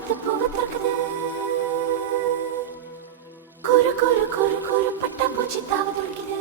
காத்து பூவத்திருக்குது. குரு குரு குரு குரு பட்டாம்பூச்சி தாவ துடிக்குது.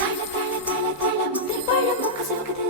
தள தள தள தள முந்திரி பழம் மூக்க சிவக்குது.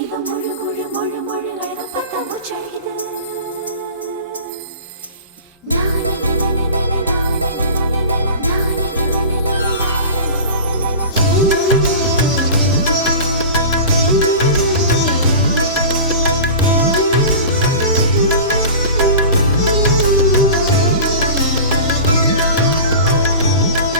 இவ முழு முழு முழு முழு அழக பட்டாம்பூச்சி அழகுது.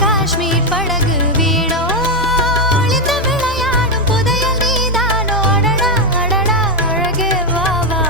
காஷ்மீர் படகு வீடோ இந்த விளையாடும் புதையல் நீதானோ அடடா அடடா அழகே வா வா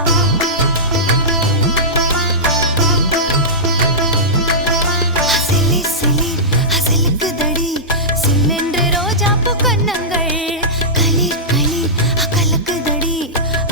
சிலி சிலி அசலுக்கு தடி சில்லென்று ரோஜா பூ கண்ணங்கள் களிர் களிர் அகலுக்கு தடி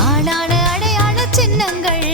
ஆளான அடையாள சின்னங்கள்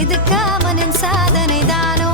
இது காமனின் சாதனை தானோ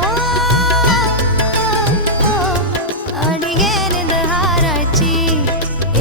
அடியேன் இந்த ஆராய்ச்சி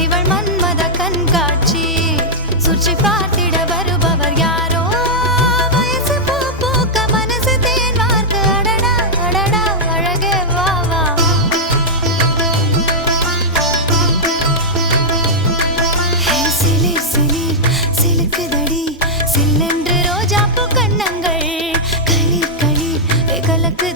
இவள் மன்மத கண்காட்சி சுற்றி